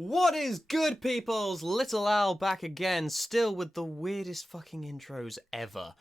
What is good, peoples? Little Al back again, still with the weirdest fucking intros ever.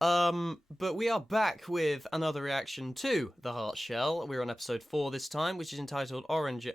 But we are back with another reaction to The Heart Shell. We're on episode 4 this time, which is entitled Orange.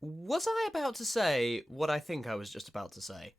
Was I about to say what I think I was just about to say?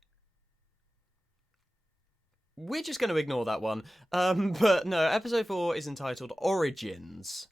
We're just going to ignore that one. But no, episode 4 is entitled Origins.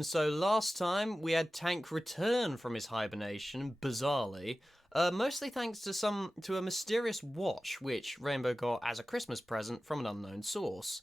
So last time we had Tank return from his hibernation, bizarrely, mostly thanks to a mysterious watch which Rainbow got as a Christmas present from an unknown source.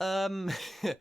I'm not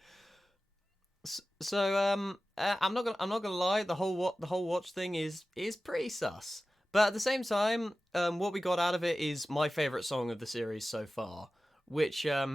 gonna lie, the whole watch thing is pretty sus. But at the same time, what we got out of it is my favorite song of the series so far, which yeah,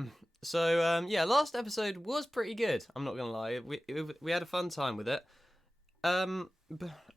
last episode was pretty good. I'm not gonna lie, we had a fun time with it.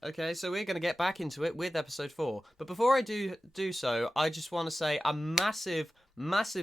Okay, so we're gonna get back into it with episode 4. But before I do so, I just want to say a massive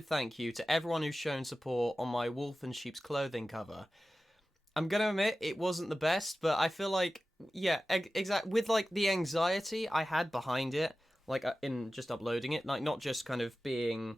thank you to everyone who's shown support on my Wolf and Sheep's Clothing cover. I'm gonna admit it wasn't the best, but I feel like, yeah, exactly, with like the anxiety I had behind it, like in just uploading it, like not just kind of being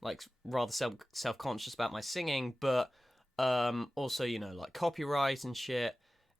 like rather self-conscious about my singing, but also, you know, like copyright and shit.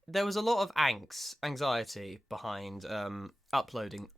There was a lot of anxiety behind uploading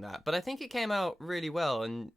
that, but I think it came out really well, and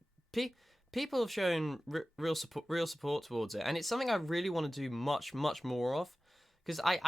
people have shown real support towards it, and it's something I really want to do much more of, because I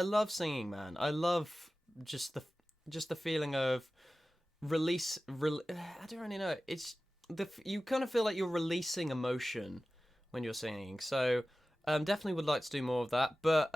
love singing, man. I love just the feeling of release. I don't really know. It's you kind of feel like you're releasing emotion when you're singing. So definitely would like to do more of that. But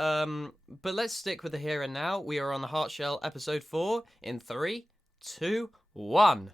let's stick with the here and now. We are on the Heart Shell episode 4 in 3, 2, 1.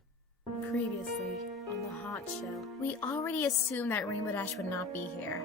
Previously on the Heart Shell, we already assumed that Rainbow Dash would not be here.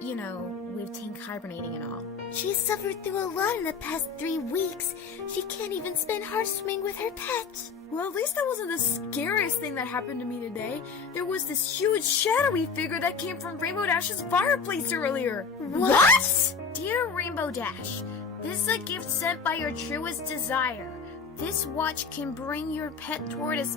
You know, with Tank hibernating and all. She's suffered through a lot in the past 3 weeks. She can't even spend heart swimming with her pet. Well, at least that wasn't the scariest thing that happened to me today. There was this huge shadowy figure that came from Rainbow Dash's fireplace earlier. What? Dear Rainbow Dash, this is a gift sent by your truest desire. This watch can bring your pet tortoise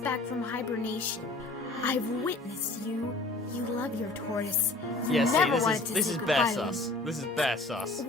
back from hibernation. I've witnessed you. You love your tortoise. You Yeah, never see, wanted to this say is goodbye bare to him. sus. This is bare sus.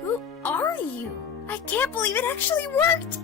Who are you? I can't believe it actually worked!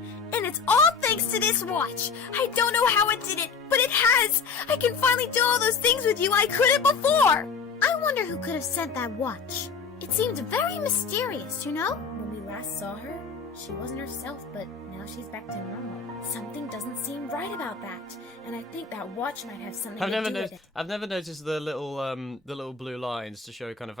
And it's all thanks to this watch. I don't know how it did it, but it has. I can finally do all those things with you I couldn't before. I wonder who could have sent that watch. It seemed very mysterious, you know? When we last saw her, she wasn't herself, but now she's back to normal. Something doesn't seem right about that, and I think that watch might have something to do with it. I've never noticed the little blue lines to show kind of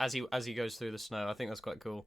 as he goes through the snow. I think that's quite cool.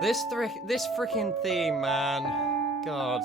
This freaking theme, man. God.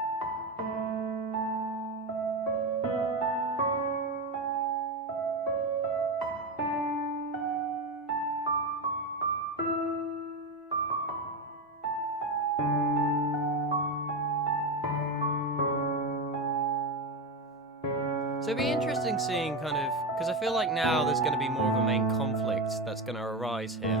So it'd be interesting seeing kind of, because I feel like now there's going to be more of a main conflict that's going to arise here.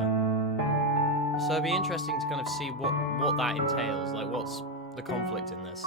So it'd be interesting to kind of see what that entails, like what's the conflict in this.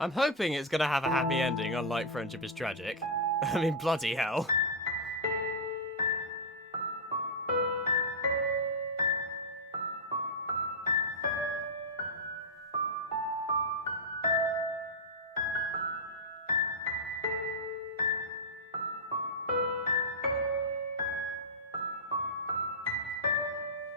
I'm hoping it's going to have a happy ending, unlike Friendship is Tragic. I mean, bloody hell.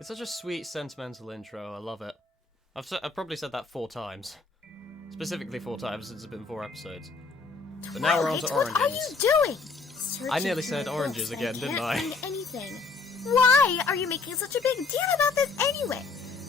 It's such a sweet, sentimental intro. I love it. I've probably said that 4 times. Specifically 4 times since it's been 4 episodes. But now we're on to oranges. What are you doing? I nearly said oranges again, didn't I? Can't find anything. Why are you making such a big deal about this anyway?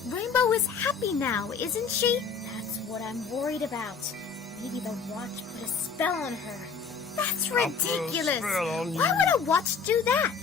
Rainbow is happy now, isn't she? That's what I'm worried about. Maybe the watch put a spell on her. That's ridiculous. Why would a watch do that?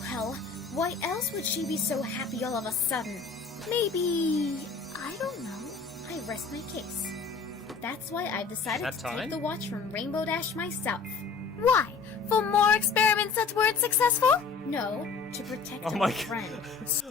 Well, Why else would she be so happy all of a sudden? Maybe... I don't know. I rest my case. That's why I've decided That to time? take the watch from Rainbow Dash myself. Why? For more experiments that weren't successful? No, to protect Oh our my friend.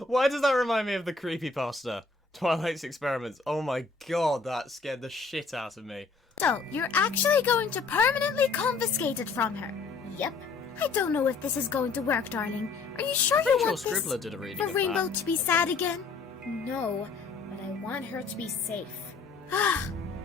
Why does that remind me of the creepypasta? Twilight's experiments. Oh my god, that scared the shit out of me. So, you're actually going to permanently confiscate it from her? Yep. I don't know if this is going to work, darling. Are you sure Pretty you sure want this Scribbler did a reading for of Rainbow that. to be sad again? No, but I want her to be safe.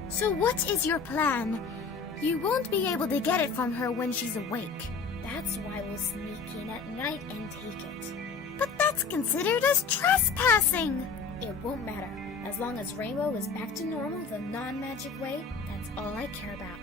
So what is your plan? You won't be able to get it from her when she's awake. That's why we'll sneak in at night and take it. But that's considered as trespassing! It won't matter. As long as Rainbow is back to normal the non-magic way, that's all I care about.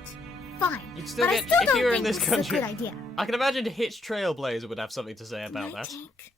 Fine, You'd still but get- I still if don't you were think in this this is a country- good idea. I can imagine Hitch Trailblazer would have something to say about Night that. Tank.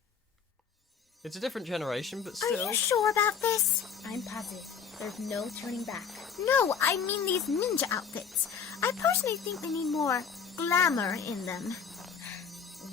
It's a different generation, but Are still. you sure about this? I'm positive. There's no turning back. No, I mean these ninja outfits. I personally think they need more glamour in them.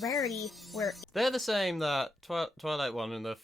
Rarity, we're They're the same that Twilight one in the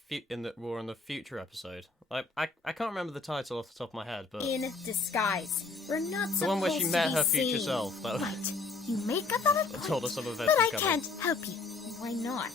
War in the Future episode. Like I can't remember the title off the top of my head, but in disguise. We're not the supposed one where she met to be her future seen. self. That Right, you make a valid point, told us some events but I were coming. can't help you. Why not?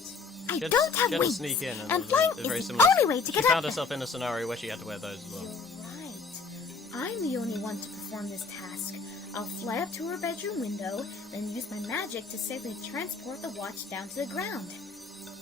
I She had- don't she have had to wings, sneak in, and it flying was very is the similar. only way to She get found up there. herself in a scenario where she had to wear those as well. You're right. I'm the only one to perform this task. I'll fly up to her bedroom window, then use my magic to safely transport the watch down to the ground.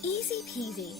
Easy peasy.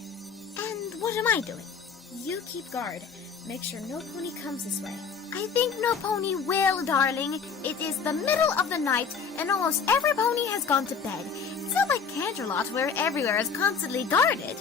And what am I doing? You keep guard. Make sure no pony comes this way. I think no pony will, darling. It is the middle of the night, and almost every pony has gone to bed. It's not like Canterlot, where everywhere is constantly guarded.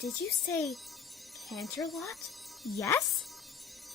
Did you say Canterlot? Yes?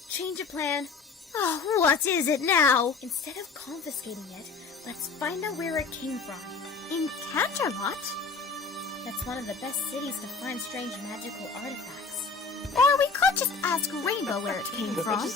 Change of plan. Oh, what is it now? Instead of confiscating it, let's find out where it came from. In Canterlot? That's one of the best cities to find strange magical artifacts. Or we could just ask Rainbow where it came from.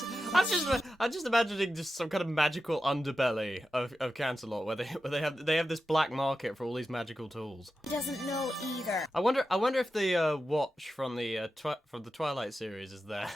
I'm just imagining just some kind of magical underbelly of Canterlot where they have this black market for all these magical tools. He doesn't know either. I wonder if the watch from the Twilight series is there.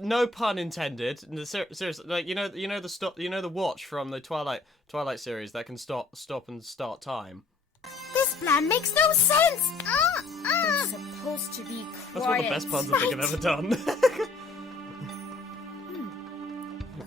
No pun intended. Seriously, like you know the watch from the Twilight series that can stop and start time. This plan makes no sense! We're supposed to be quiet. That's one of the best puns I think I've ever done.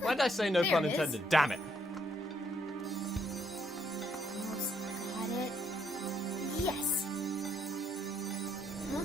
Why did I say no There pun it is. intended? Damn it! Almost got it. Yes. Huh?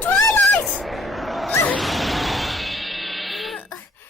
Twilight!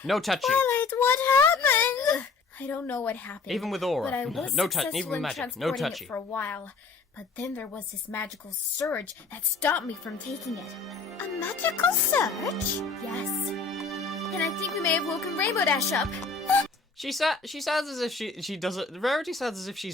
No touchy. Twilight, what happened? I don't know what happened. Even with aura. But I was No touch, successful even with in magic. No transporting touchy. it for a while. But then there was this magical surge that stopped me from taking it. A magical surge? Yes. And I think we may have woken Rainbow Dash up. She sounds as if she doesn't. Rarity sounds as if she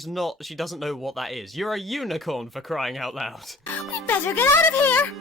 doesn't know what that is. You're a unicorn, for crying out loud. We better get out of here!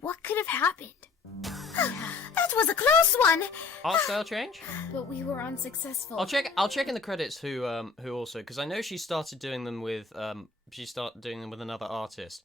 What could have happened? That was a close one! Art style change? But we were unsuccessful. I'll check in the credits who also, because I know she started doing them with another artist.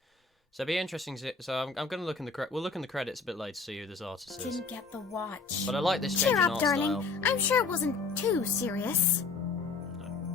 So it'd be interesting. So I'm gonna look in the we'll look in the credits a bit later to see who this artist is. Didn't get the watch. But I like this change Cheer in up, art darling. style. I'm sure it wasn't too serious.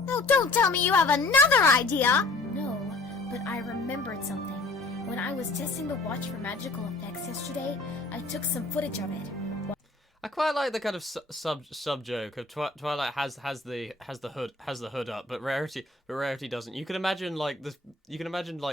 No, don't tell me you have another idea! No, but I remembered something. When I was testing the watch for magical effects yesterday, I took some footage of it. I quite like the kind of sub joke of Twilight has the hood up, but Rarity doesn't. You can imagine like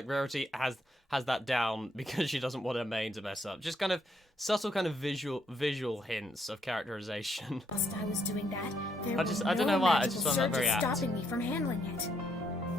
Rarity has that down because she doesn't want her mane to mess up. Just kind of subtle kind of visual hints of characterization. Whilst I was doing that, there I was don't no know why, I magical just found that very surges apt. stopping me from handling it.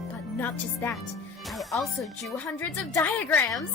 But not just that, I also drew hundreds of diagrams.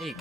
Eek.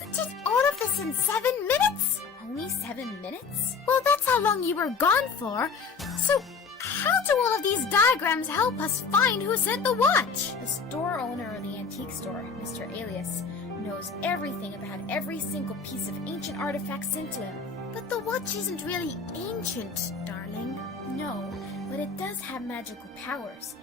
You did all of this in 7 minutes? Only 7 minutes? Well, that's how long you were gone for. So, how do all of these diagrams help us find who sent the watch? The store owner of the antique store, Mr. Alias, knows everything about every single piece of ancient artifact sent to him. But the watch isn't really ancient, darling. No, but it does have magical powers.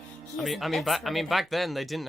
Back then they didn't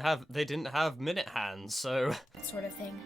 have minute hands, so Sort of thing.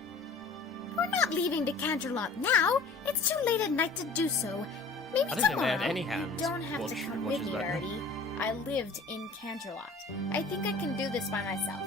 We're not leaving the Canterlot now. It's too late at night to do so. Maybe I didn't think they tomorrow. had any hands. You don't have to come with me, Rarity. I lived in Canterlot. I think I can do this by myself.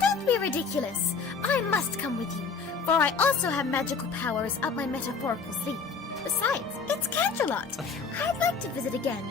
Don't be ridiculous. I must come with you, for I also have magical powers up my metaphorical sleeve. Besides, it's Canterlot. I'd like to visit again.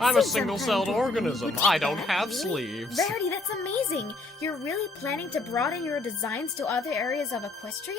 I'm a Since I'm single-celled planning to organism. boutique I don't there. have sleeves. Rarity, that's amazing. You're really planning to broaden your designs to other areas of Equestria?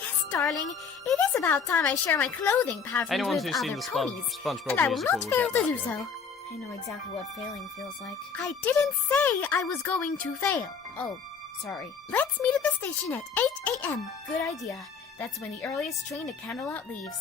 Yes, darling. It is about time I share my clothing patterns Anyone with who's other seen the ponies. SpongeBob And I will musical not will fail get to do that, so. I know exactly what failing feels like. I didn't say I was going to fail. Oh, sorry. Let's meet at the station at 8 a.m. Good idea. That's when the earliest train to Canterlot leaves.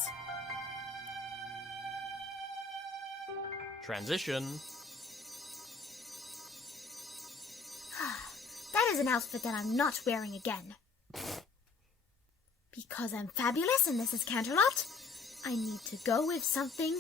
Transition. That is an outfit that I'm not wearing again. Because I'm fabulous and this is Canterlot, I need to go with something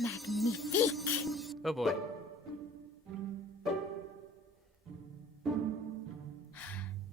magnifique. Oh boy.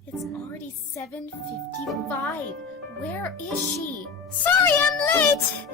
It's already 7:55. Where is she? Sorry, I'm late.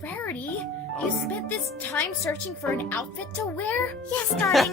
Rarity, you spent this time searching for an outfit to wear? Yes, darling.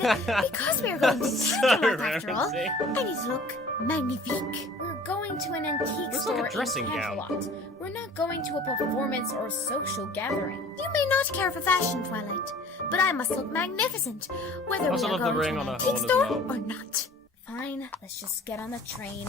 Because we are going to Canterlot after all, romantic. I need to look magnifique. We're going to an antique Looks store like a dressing in gown. Canterlot. We're not going to a performance or social gathering. You may not care for fashion, Twilight, but I must look magnificent, whether Also we are love the going ring to on an her horn antique as store well. or not. Fine, let's just get on the train.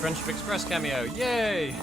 Friendship Express cameo. Yay!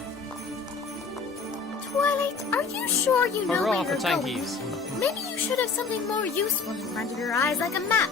Twilight, are you sure you know Hurrah where for you're going? tankies. Maybe you should have something more useful in front of your eyes, like a map.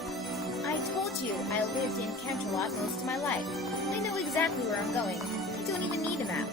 I told you I lived in Canterlot most of my life. I know exactly where I'm going. I don't even need a map.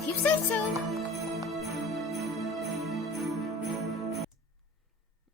If you say so.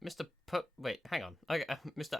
Mr. Wait, hang on. Okay, Mr.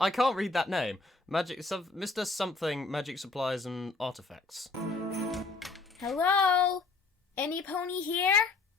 I can't read that name. Mr. Something Magic Supplies and Artifacts. Hello? Any pony here?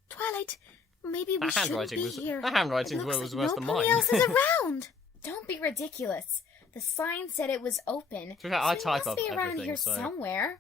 Twilight, maybe we That shouldn't handwriting be was here. that handwriting It looks was like worse than nobody mine. else is around. Don't be ridiculous. The sign said it was open. To be fair, I so type it must up be around everything, here so- somewhere.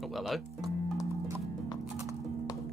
Oh, hello.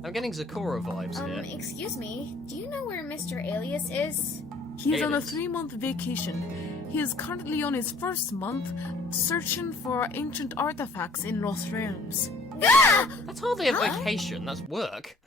I'm getting Zakora vibes here. Excuse me. Do you know where Mr. Alias is? He is on a Aliens. 3-month vacation. He is currently on his first month searching for ancient artifacts in Lost Realms. That's hardly a vacation. That's work.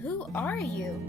Who are you?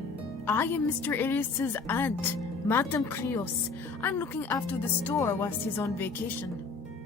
I am Mr. Elias's aunt, Madame Krios. I'm looking after the store whilst he's on vacation.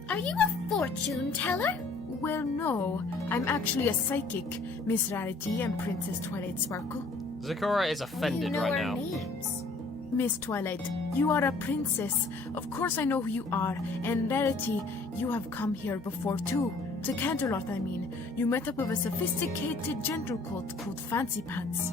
Are you a fortune teller? Well, no. I'm actually a psychic, Miss Rarity and Princess Twilight Sparkle. Zakora is Do you offended know right our now. names? Miss Twilight, you are a princess. Of course I know who you are. And Rarity, you have come here before too. To Canterlot, I mean. You met up with a sophisticated gentle cult called Fancy Pants.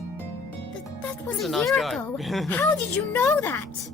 That was He's a a nice year guy. ago. How did you know that?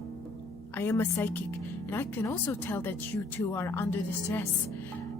I am a psychic, and I can also tell that you two are under distress.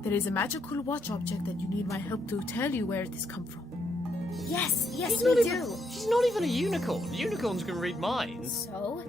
There is a magical watch object that you need my help to tell you where it has come from. Yes, She's we not do. even. She's not even a unicorn. Unicorns can read minds. So,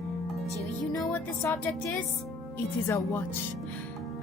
do you know what this object is? It is a watch,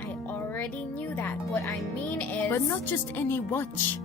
I already knew that. What I mean is... but not just any watch.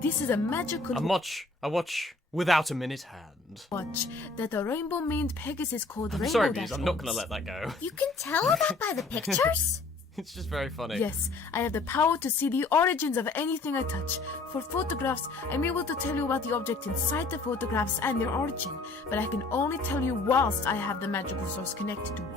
This is a magical A watch without a minute hand. watch that a rainbow-maned Pegasus called I'm Rainbow sorry, Dash Bees. I'm not owns. gonna let that go. You can tell that by the pictures? It's just very funny. Yes, I have the power to see the origins of anything I touch. For photographs, I'm able to tell you about the object inside the photographs and their origin, but I can only tell you whilst I have the magical source connected to me.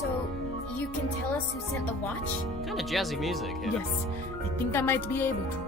So, you can tell us who sent the watch? Kind of jazzy music here. Yes, I think I might be able to.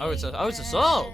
Oh, it's a song.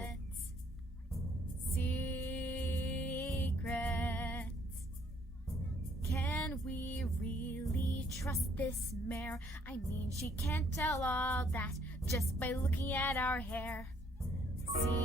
Secrets. Can we really trust this mare. I mean, she can't tell all that just by looking at our hair. Secrets.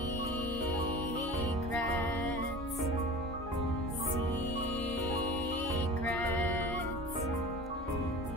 Secrets.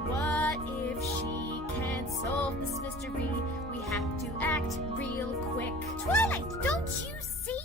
What if she can't solve this mystery? We have to act real quick. Twilight, don't you see?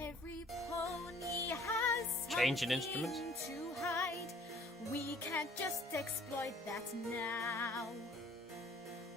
Every pony has Change in something instruments? to hide. We can't just exploit that now.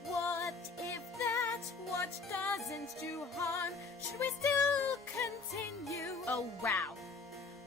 What if that watch doesn't do harm? Should we still continue? Oh wow.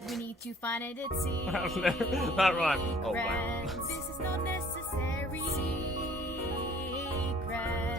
We need to find it at sea. That rhyme. Oh wow. This is not necessary. Secret.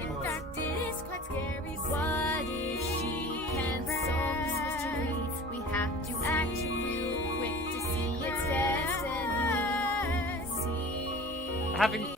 In fact, it is quite scary. What if she can solve this mystery? We have to act real quick to see its destiny.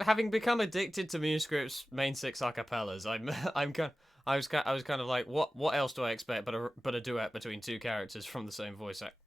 Having become addicted to Manuscript's main 6 acapellas, I was kind of like, what else do I expect but a duet between 2 characters from the same voice actor.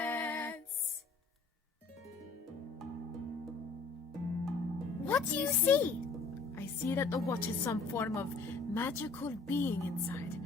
Secrets. What do you see? I see that the watch has some form of magical being inside.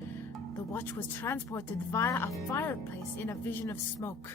The watch was transported via a fireplace in a vision of smoke.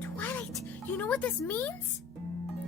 Twilight, you know what this means?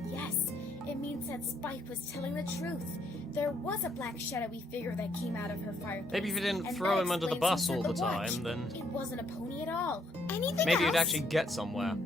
Yes, it means that Spike was telling the truth. There was a black shadowy figure that came out of her fireplace. Maybe if you didn't and throw that him under the explains bus who all said the watch. time, then It wasn't a pony at all. Anything maybe else? you'd actually get somewhere.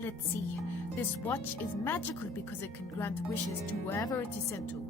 Let's see. This watch is magical because it can grant wishes to whoever it is sent to.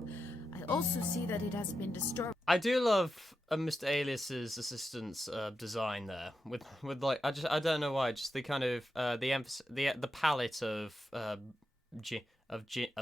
I also see that it has been disturbed. I do love Mr. Alias's assistant's design there, with like I don't know why, just the kind of the palette of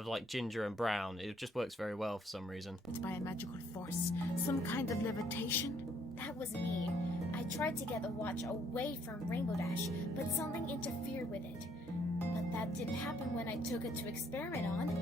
like ginger and brown. It just works very well for some reason. By a magical force, some kind of levitation. That was me. I tried to get the watch away from Rainbow Dash, but something interfered with it. But that didn't happen when I took it to experiment on.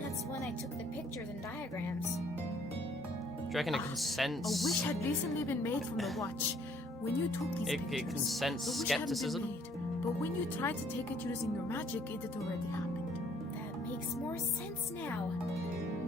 That's when I took the pictures and diagrams. Do you reckon it can A sense? wish had recently been made from the watch. When you took these It pictures, can sense the wish hadn't been skepticism? made. But when you tried to take it using your magic, it had already happened. That makes more sense now.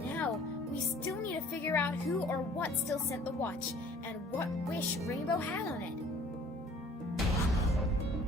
Now, we still need to figure out who or what still sent the watch, and what wish Rainbow had on it.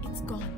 It's gone.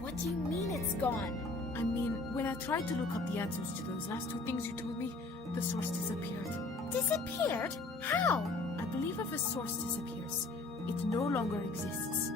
What do you mean it's gone? I mean, when I tried to look up the answers to those last 2 things you told me, the source disappeared. Disappeared? How? I believe if a source disappears, it no longer exists.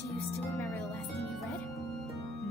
Do you still remember the last thing you read?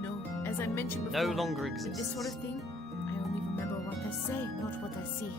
No, as I mentioned before, No longer with exists. this sort of thing, I only remember what I say, not what I see.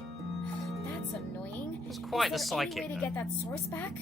That's annoying. It's quite the Is there any psychic, way to though. get that source back?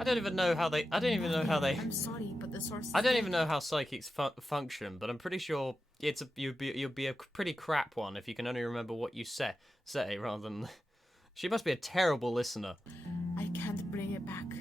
I don't even know how they. I'm sorry, but the source. I don't even know how psychics function, but I'm pretty sure you'd be a pretty crap one if you can only remember what you say rather than. She must be a terrible listener. I can't bring it back.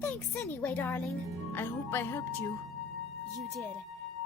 Thanks anyway, darling. I hope I helped you. You did.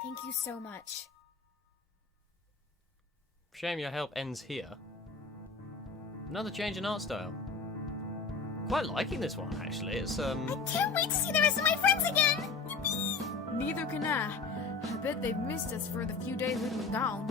Thank you so much. Shame your help ends here. Another change in art style. Quite liking this one actually. It's I can't wait to see the rest of my friends again. Yippee! Neither can I. I bet they've missed us for the few days we were gone.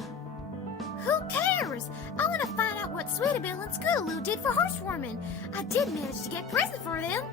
Who cares? I want to find out what Sweetabelle and Scootaloo did for Horsewarming. I did manage to get present for them.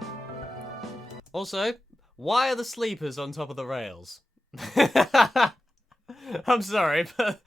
Also, why are the sleepers on top of the rails? I'm sorry, but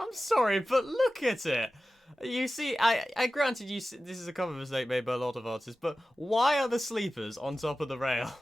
I'm sorry, but look at it. You see, I granted you. This is a common mistake made by a lot of artists, but why are the sleepers on top of the rail?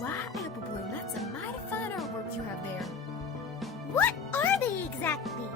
Why, Apple Bloom, that's a mighty fine artwork you have there. What are they exactly?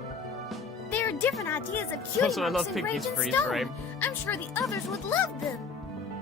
There are different ideas of cutie Also, I marks love engraved Pinky's in freeze stone. frame. I'm sure the others would love them.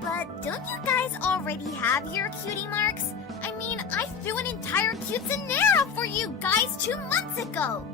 But don't you guys already have your cutie marks? I mean, I threw an entire Cutenera for you guys 2 months ago.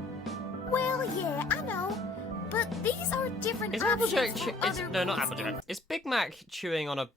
Well, yeah, I know. But these are different Is options Applejack? from other No, not queens. Applejack. Is Big Mac chewing on a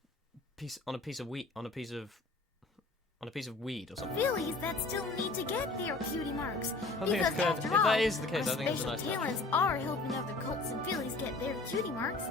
piece of wheat on a piece of On a piece of weed or something. Fillies that still need to get their cutie marks. I think Because it's good. after If all, that is the case, our I think it's a special nice touch. talents are helping other colts and fillies get their cutie marks.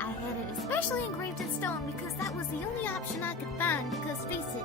I had it especially engraved in stone because that was the only option I could find because, face it,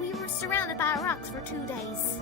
we were surrounded by rocks for 2 days.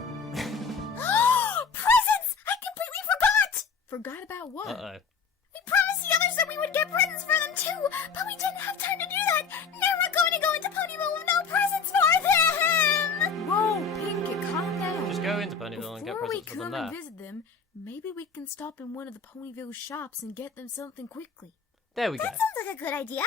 Presents! I completely forgot! Forgot about what? Uh-oh. We promised the others that we would get presents for them too, but we didn't have time to do that. Now we're going to go into Ponyville with no presents for them! Whoa, Pinky, calm down. Just go into Ponyville and get Before we presents for them come and there. visit them, maybe we can stop in one of the Ponyville shops and get them something quickly. There we go. That sounds like a good idea.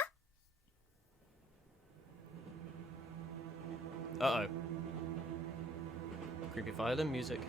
Uh-oh. Creepy violin music.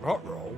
Ruh-roh.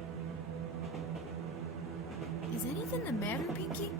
Is anything the matter, Pinky?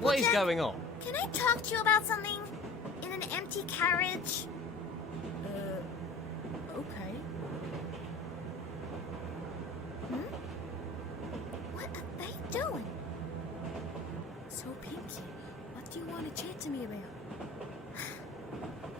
What is Applejack, going on? can I talk to you about something in an empty carriage? Okay. What are they doing? So, Pinky, what do you want to chat to me about?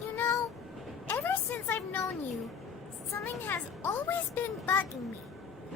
You know, ever since I've known you, something has always been bugging me.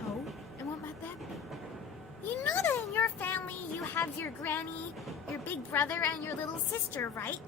Oh, and what might that be? You know that in your family you have your granny, your big brother, and your little sister, right?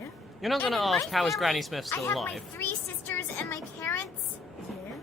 Yeah, You're not going to And in my ask how is family, Granny Smith still I have alive? my 3 sisters and my parents. yeah.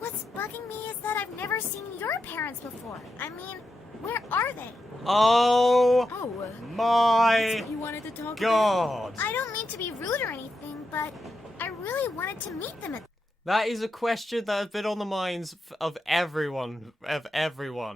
What's bugging me is that I've never seen your parents before. I mean, where are they? Oh Oh, my that's what you wanted to talk about? god. I don't mean to be rude or anything, but I really wanted to meet them at That is a question that has been on the minds of everyone.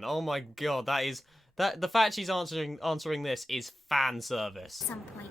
Oh my god, the fact she's answering this is fan service. some point.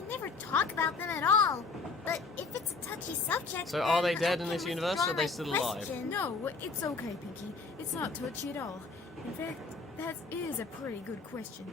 We never talk about them at all. But if it's a touchy subject, So are then they dead I in can this universe, withdraw or are they my still alive? question. No, it's okay, Pinky. It's not touchy at all. In fact, that is a pretty good question.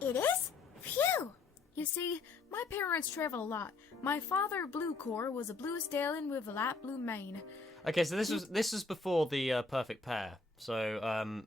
It is? Phew! You see, my parents travel a lot. My father, Blue Core, was a blue stallion with a light blue mane. Okay, so this was before the perfect pair. So and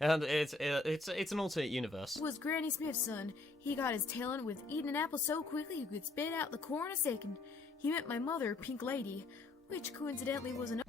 it's an alternate universe. Was Granny Smith's son. He got his talent with eating an apple so quickly he could spit out the core in a second. He met my mother, Pink Lady, which coincidentally was an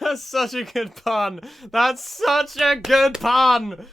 That's such a good pun. That's such a good pun.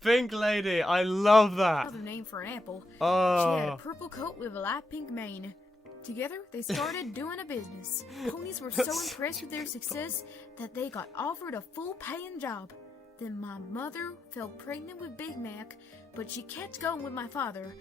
Pink Lady, I love that. other name for an apple. She had a Oh, purple coat with a light pink mane. Together, they started doing a business. Ponies were so impressed with their success that they got offered a full-paying job. Then my mother fell pregnant with Big Mac, but she kept going with my father.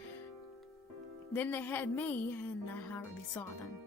Then they had me, and I hardly saw them.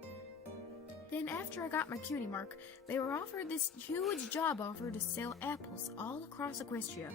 Then after I got my cutie mark, they were offered this huge job offer to sell apples all across Equestria.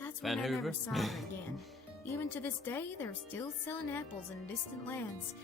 That's when I Van never Hoover? saw them again. Even to this day, they're still selling apples in distant lands.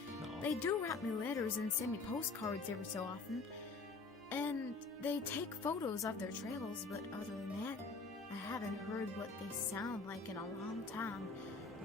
They do write me letters and send me postcards every so often. And they take photos of their travels, but other than that, I haven't heard what they sound like in a long time.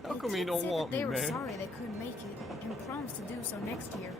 How They come you did don't say that want me, They were man? sorry they couldn't make it and promised to do so next year.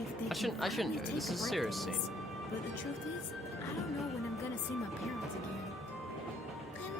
If they I can shouldn't, finally Joey. take This a is a break serious from scene. this. But the truth is, I don't know when I'm gonna see my parents again.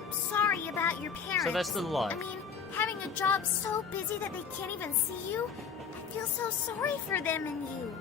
I'm sorry about your parents. So they're still alive. I mean, having a job so busy that they can't even see you, I feel so sorry for them and you.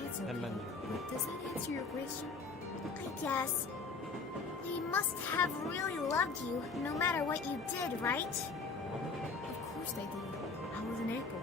That's okay. And then- But does that answer your question? I guess. They must have really loved you, no matter what you did, right? Of course they did. I was an apple.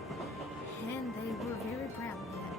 And they were very proud of that.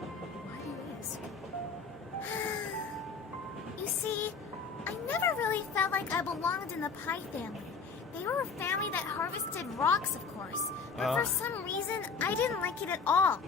Why do you ask? You see, I never really felt like I belonged in the Pie family. They were a family that harvested rocks, of course. But for some reason, I didn't like it at all.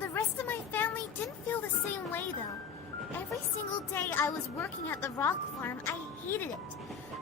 The rest of my family didn't feel the same way, though. Every single day I was working at the rock farm, I hated it.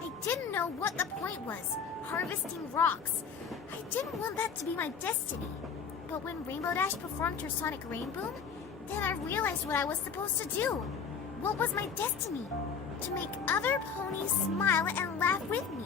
I didn't know what the point was, harvesting rocks. I didn't want that to be my destiny. But when Rainbow Dash performed her Sonic Rainboom, then I realized what I was supposed to do. What was my destiny? To make other ponies smile and laugh with me.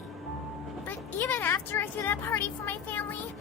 But even after I threw that party for my family,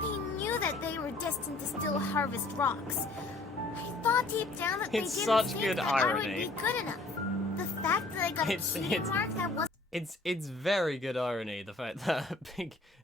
they knew that they were destined to still harvest rocks. I thought deep down that they It's didn't such think good that I would irony. be good enough. The fact that I got It's- a cutie it's- mark that was It's very good irony, the fact that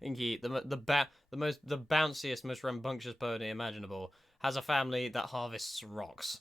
Pinky, the bounciest, most rambunctious pony imaginable, has a family that harvests rocks.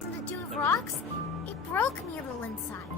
The do of rocks? It broke me a little inside.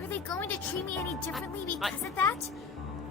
Were they going to treat me any differently because of that?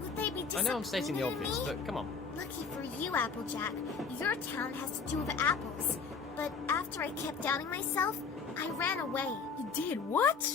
Would they be disappointed I know I'm stating the in obvious, me? but come on. Lucky for you, Applejack, your town has to do with apples. But after I kept doubting myself, I ran away. You did what?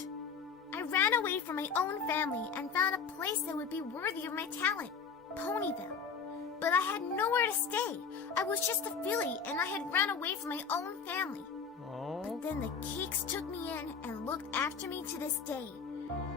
I ran away from my own family and found a place that would be worthy of my talent, Ponyville. But I had nowhere to stay. I was just a filly, and I had run away from my own family. Oh. But then the Keeks took me in and looked after me to this day.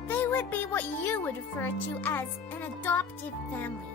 They would be what you would refer to as an adoptive family.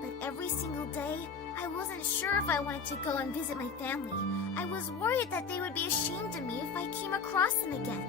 But every single day, I wasn't sure if I wanted to go and visit my family. I was worried that they would be ashamed of me if I came across them again.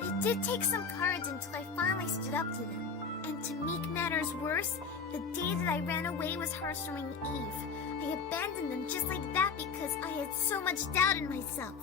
It did take some courage until I finally stood up to them. And to make matters worse, the day that I ran away was Hearthstone Eve. I abandoned them just like that because I had so much doubt in myself.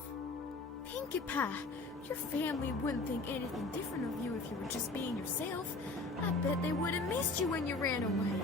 Pinkie Pie, your family wouldn't think anything different of you if you were just being yourself. I bet they would have missed you when you ran away.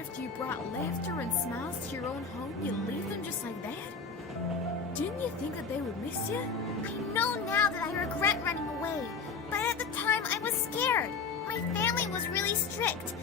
After you brought laughter and smiles to your own home, you leave them just like that? Didn't you think that they would miss you? I know now that I regret running away, but at the time I was scared. My family was really strict.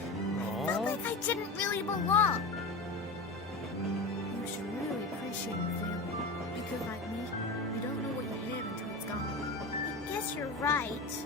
I felt like I didn't really belong. You should really appreciate your family. Because like me, you don't know what you have until it's gone. I guess you're right.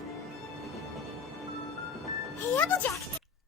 Hey, Applejack!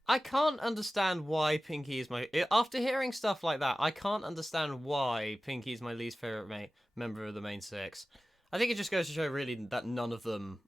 I can't understand why Pinky is my... After hearing stuff like that, I can't understand why Pinky is my least favourite member of the main six. I think it just goes to show, really, that none of them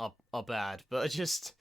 are bad. But just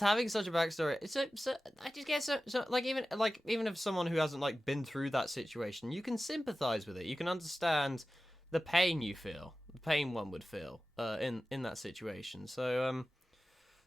having such a backstory, I just get so even if someone who hasn't been through that situation, you can sympathise with it. You can understand the pain you feel, the pain one would feel in that situation. So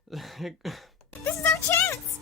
This is our chance!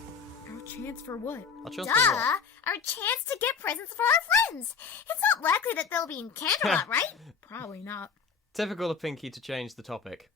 Our chance for what? I'll trust Duh! Our chance to get presents for our friends! It's not likely that they'll be in Canterlot, right? Probably not. Typical of Pinky to change the topic.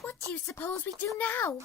What do you suppose we do now?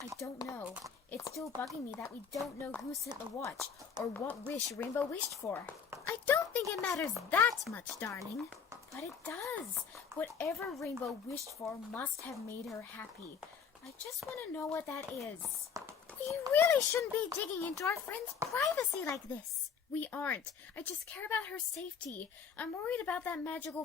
I don't know. It's still bugging me that we don't know who sent the watch, or what wish Rainbow wished for. I don't think it matters that much, darling. But it does. Whatever Rainbow wished for must have made her happy. I just want to know what that is. We really shouldn't be digging into our friend's privacy like this. We aren't. I just care about her safety. I'm worried about that magical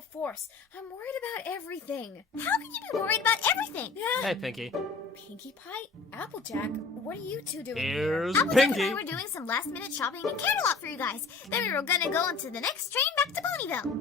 force. I'm worried about everything. How can you be worried about everything? Hey, Pinky. Pinkie Pie? Applejack? What are you two doing? Here's Applejack and Pinky. I were doing some last-minute shopping in Canterlot for you guys. Then we were gonna go onto the next train back to Ponyville.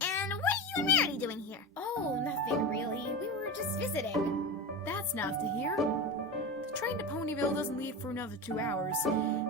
And what are you and Rarity doing here? Oh, nothing really. We were just visiting. That's nice to hear. The train to Ponyville doesn't leave for another 2 hours.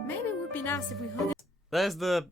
Maybe it would be nice if we hung out. There's the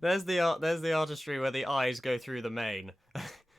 there's the artistry where the eyes go through the mane.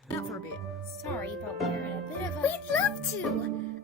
For a bit. Sorry, but we're in a bit of a... We'd love to.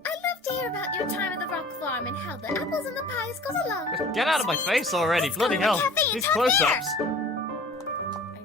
I'd love to hear about your time at the rock farm and how the apples and the pies goes along. Get out of my face already! Let's go Bloody to the hell! cafe and These talk close-ups. I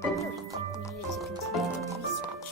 really think we needed to continue the research.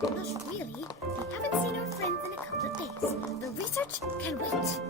Not really. We haven't seen our friends in a couple of days. The research can wait.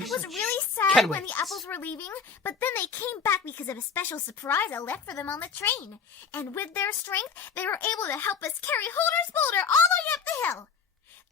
I was really sad when the apples were leaving, but then they came back because of a special surprise I left for them on the train. And with their strength, they were able to help us carry Holder's boulder all the way up the hill.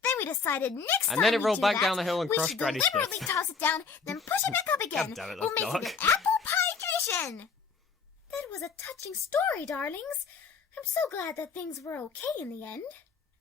Then we decided next time And then it we rolled do back that, down the hill and we crushed should Granny's deliberately fifth. toss it down, then push it back up again. God damn it, we'll that's make it dark. an apple pie tradition. That was a touching story, darlings. I'm so glad that things were okay in the end.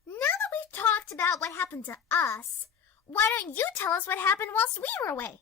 Now that we've talked about what happened to us, why don't you tell us what happened whilst we were away?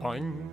Boing.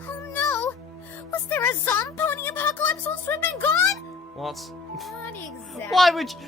Oh no! Was there a zombie apocalypse whilst we've been gone? What? Not exactly. Why would you...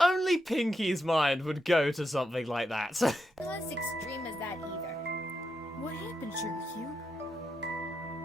only Pinky's mind would go to something like that. Not as extreme as that either. What happened, Sugar Cube?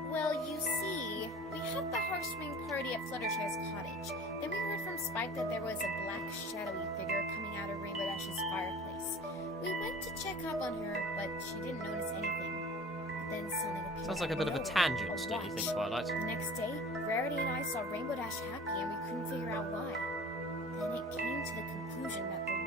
Well, you see, we had the heartstring party at Fluttershy's cottage. Then we heard from Spike that there was a black, shadowy figure coming out of Rainbow Dash's fireplace. We went to check up on her, but she didn't notice anything. But then something appeared. Sounds like a out bit of a nowhere. tangent, don't you think, watch. Twilight? The next day, Rarity and I saw Rainbow Dash happy, and we couldn't figure out why.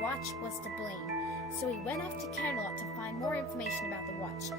watch was to blame, so he went off to Camelot to find more information about the watch.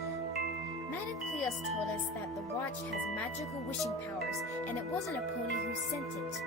Matt and Cleos told us that the watch has magical wishing powers, and it wasn't a pony who sent it.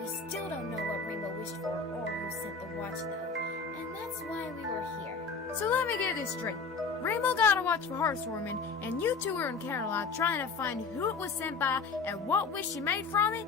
We still don't know what Rainbow wished for or who sent the watch, though, and that's why we were here. So let me get this straight. Rainbow got a watch for Hearthwarming, and you two were in Camelot trying to find who it was sent by and what wish she made from it?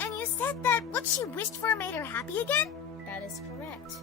And you said that what she wished for made her happy again? That is correct.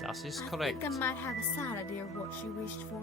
That is I correct. think I might have a side idea of what she wished for.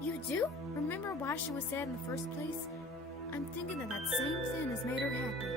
You do? Remember why she was sad in the first place? I'm thinking that same thing has made her happy.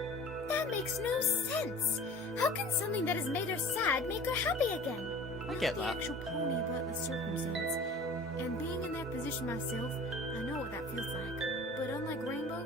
That makes no sense. How can something that has made her sad make her happy again? I get Not the that. actual pony, but the circumstance. And being in that position myself, I know what that feels like. But unlike Rainbow,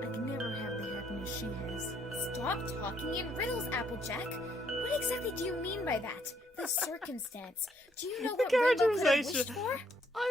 I can never have the happiness she has. Stop talking in riddles, Applejack. What exactly do you mean by that? The circumstance. Do you know what Rainbow could have wished for? I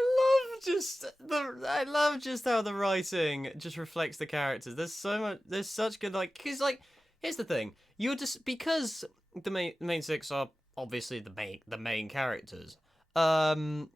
love just how the writing just reflects the characters. There's such good, like, cause like, here's the thing, you're just, because the main six are obviously the main characters, the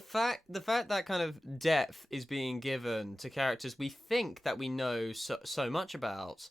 fact that kind of depth is being given to characters we think that we know so much about,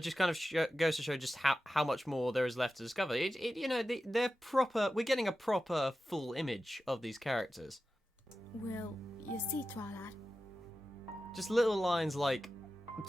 just kind of goes to show just how much more there is left to discover. They're proper. We're getting a proper full image of these characters. Well, you see, Twilight, Just little lines like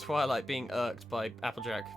Twilight being irked by Applejack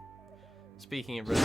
speaking in riddles.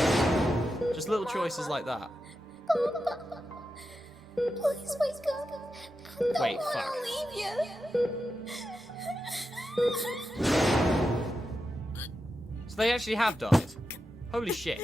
Just little choices like that. Please wake up. I don't Wait, want fuck. to leave you. So they actually have died. Holy shit.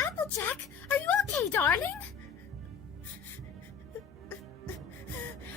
Applejack, are you okay, darling?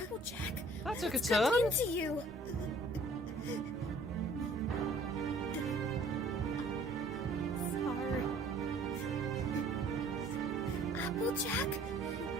Applejack, That took a what's turn. happening to you? sorry. Applejack,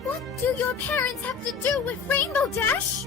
what do your parents have to do with Rainbow Dash?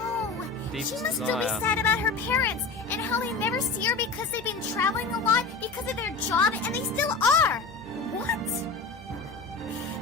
Oh, Deep she must still be desire. sad about her parents and how they never see her because they've been traveling a lot because of their job, and they still are. What?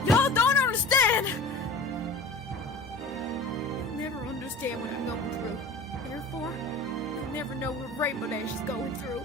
Y'all don't understand! You'll never understand what I'm going through. Therefore, you'll never know what Rainbow Dash is going through.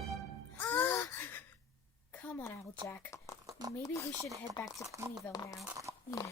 Come on, Applejack. Maybe we should head back to Ponyville now. Yeah,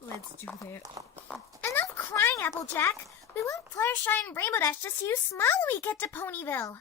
let's do that. Enough crying, Applejack. We won't Fluttershy and Rainbow Dash to see you smile when we get to Ponyville.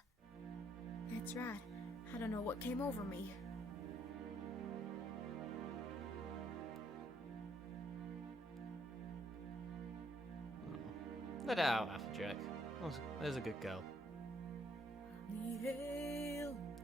That's right. I don't know what came over me. Let it out, Applejack. There's a good girl.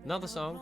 Another song.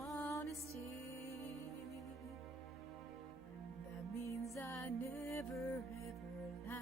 That means I never ever lie.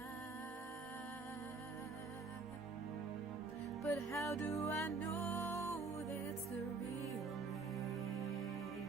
But how do I know that's the real me?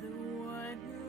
The one who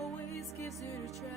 always gives it a try.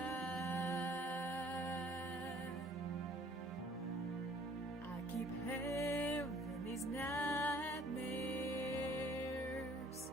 I keep having these nightmares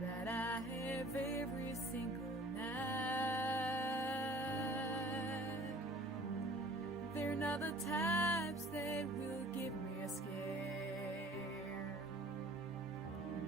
that I have every single night. They're not the types that will give me a scare.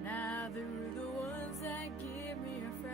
Neither are the ones that give me a fright.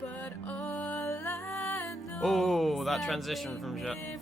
But all I know Oh, is that transition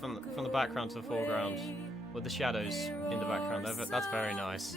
from the background to the foreground, with the shadows in the background. That's very nice.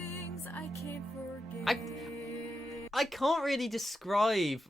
I can't really describe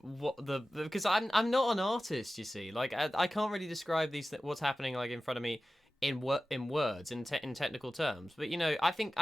because I'm not an artist, you see. Like I can't really describe what's happening like in front of me in words in technical terms. But I think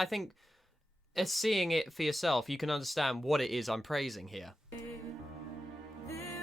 as seeing it for yourself, you can understand what it is I'm praising here. There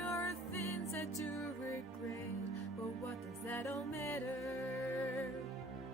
are things I do regret, but what does that all matter?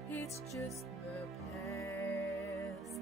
It's just the past.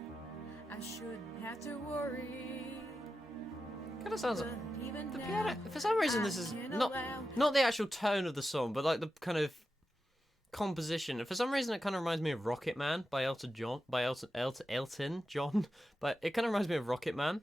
I shouldn't have to worry. Kind of sounds. But even The now, piano, for some reason, this is not the actual tone of the song, but like the kind of composition. For some reason, it kind of reminds me of Rocket Man by Elton John. But it kind of reminds me of Rocket Man.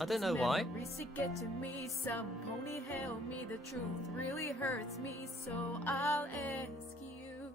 I don't know why. Memories to get to me, some pony held me. The truth really hurts me, so I'll ask you.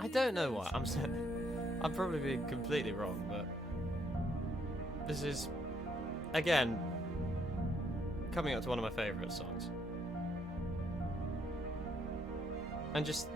I don't know why. I'm probably being completely wrong, but this is, again, coming up to one of my favourite songs. And just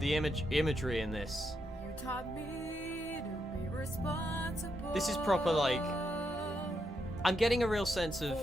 the imagery in this. You taught me to be responsible. This is proper, like, I'm getting a real sense of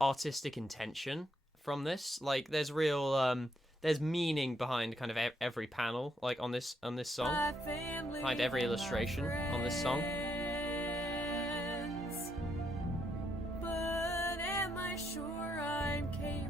artistic intention from this. Like, there's real there's meaning behind kind of every panel, like on this song, behind every illustration on this song. But am I sure I'm capable?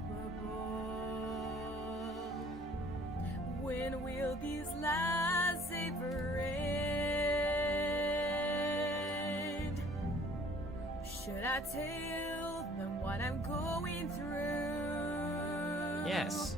When will these lies ever end? Should I tell them what I'm going through? Yes.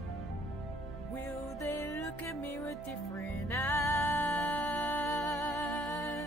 Will they look at me with different eyes?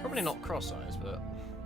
Probably not cross eyes, but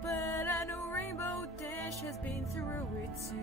But I know Rainbow Dash has been through it too.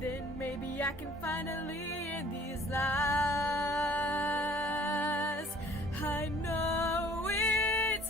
Then maybe I can finally end these lies. I know it's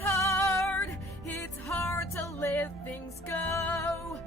hard to let things go.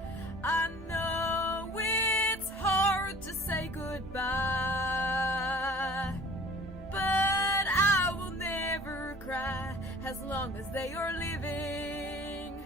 I know it's hard to say goodbye. But I will never cry as long as they are living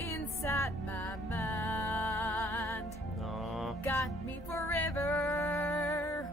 inside my mind. aww. Got me forever.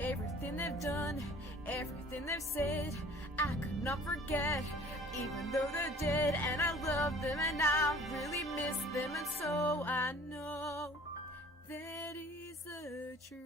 Everything they've done, everything they've said, I could not forget. Even though they're dead, and I love them, and I really miss them, and so I know that is the truth.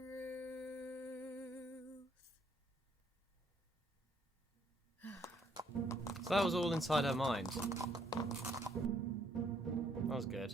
So that was all inside her mind. That was good.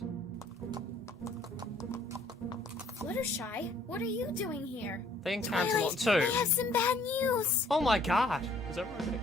Fluttershy, what are you doing here? They encounter a lot too. I have some bad news. Oh my god! Is that right?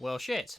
Well, shit.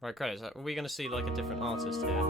Right, credits. Are we going to see, like, a different artist here?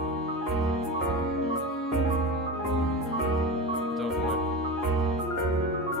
Don't know.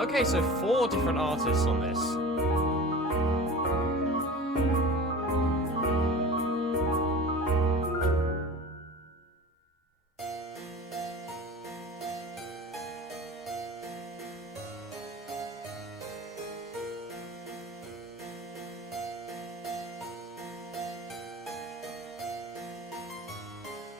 Okay, so 4 different artists on this.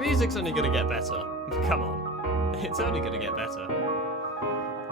Music's only gonna get better. Come on. It's only gonna get better.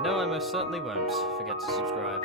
No, I most certainly won't forget to subscribe.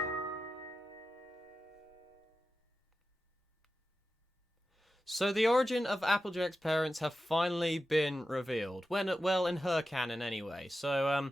So the origin of Applejack's parents have finally been revealed. Well, in her canon anyway. So,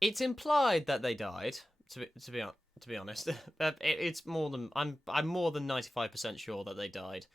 it's implied that they died, to be honest. It's more than... I'm more than 95% sure that they died.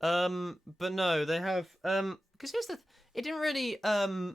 But no, they have, because here's the, it didn't really, I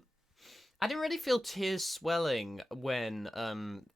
didn't really feel tears swelling when,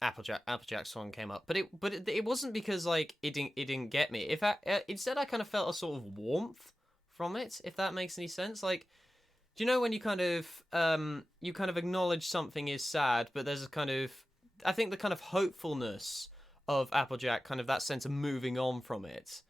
Applejack's song came up, but it wasn't because, like, it didn't get me. Instead I kind of felt a sort of warmth from it, if that makes any sense. Like, do you know when you kind of acknowledge something is sad, but there's a kind of, I think the kind of hopefulness of Applejack, kind of that sense of moving on from it.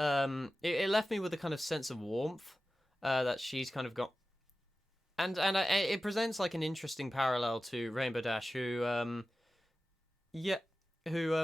It left me with a kind of sense of warmth that she's kind of got, and it presents like an interesting parallel to Rainbow Dash, who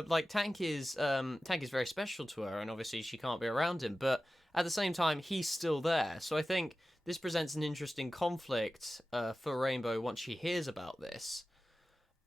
like Tank is very special to her, and obviously she can't be around him, but at the same time he's still there. So I think this presents an interesting conflict for Rainbow once she hears about this.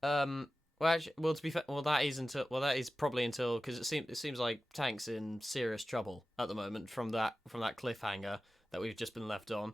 To be fair, that is probably until, because it seems like Tank's in serious trouble at the moment from that cliffhanger that we've just been left on.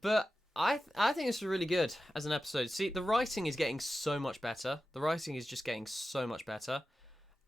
But I think it's really good as an episode. See, the writing is getting so much better. The writing is just getting so much better,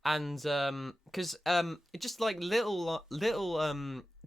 and because it just like little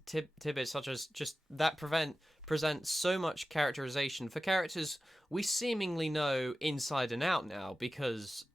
tidbits such as just that present so much characterization for characters we seemingly know inside and out now because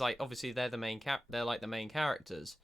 like obviously they're they're like the main characters.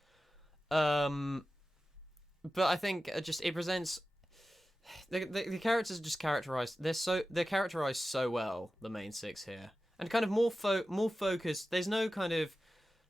But I think just it presents the characters are just characterized. They're characterized so well. The main six here, and kind of more focus. There's no kind of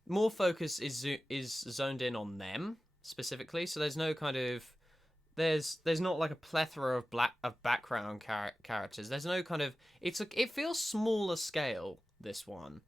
more focus is zoned in on them specifically. So there's no kind of there's not like a plethora of background characters. There's no kind of it feels smaller scale, this one,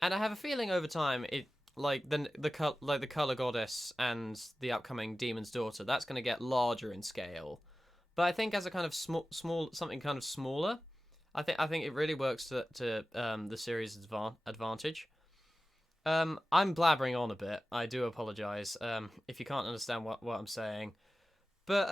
and I have a feeling over time it like the color goddess and the upcoming demon's daughter, that's going to get larger in scale. But I think as a kind of small something kind of smaller, I think it really works to the series' advantage. I'm blabbering on a bit. I do apologize if you can't understand what I'm saying. But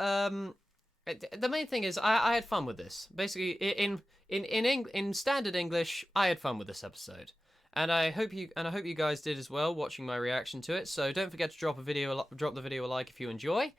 the main thing is I had fun with this. Basically, in standard English, I had fun with this episode, and I hope you guys did as well, watching my reaction to it. So don't forget to drop the video a like if you enjoy.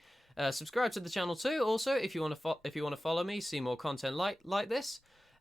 Subscribe to the channel too. Also, if you want to follow me, see more content like this,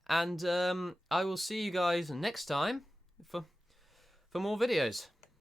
and I will see you guys next time for more videos.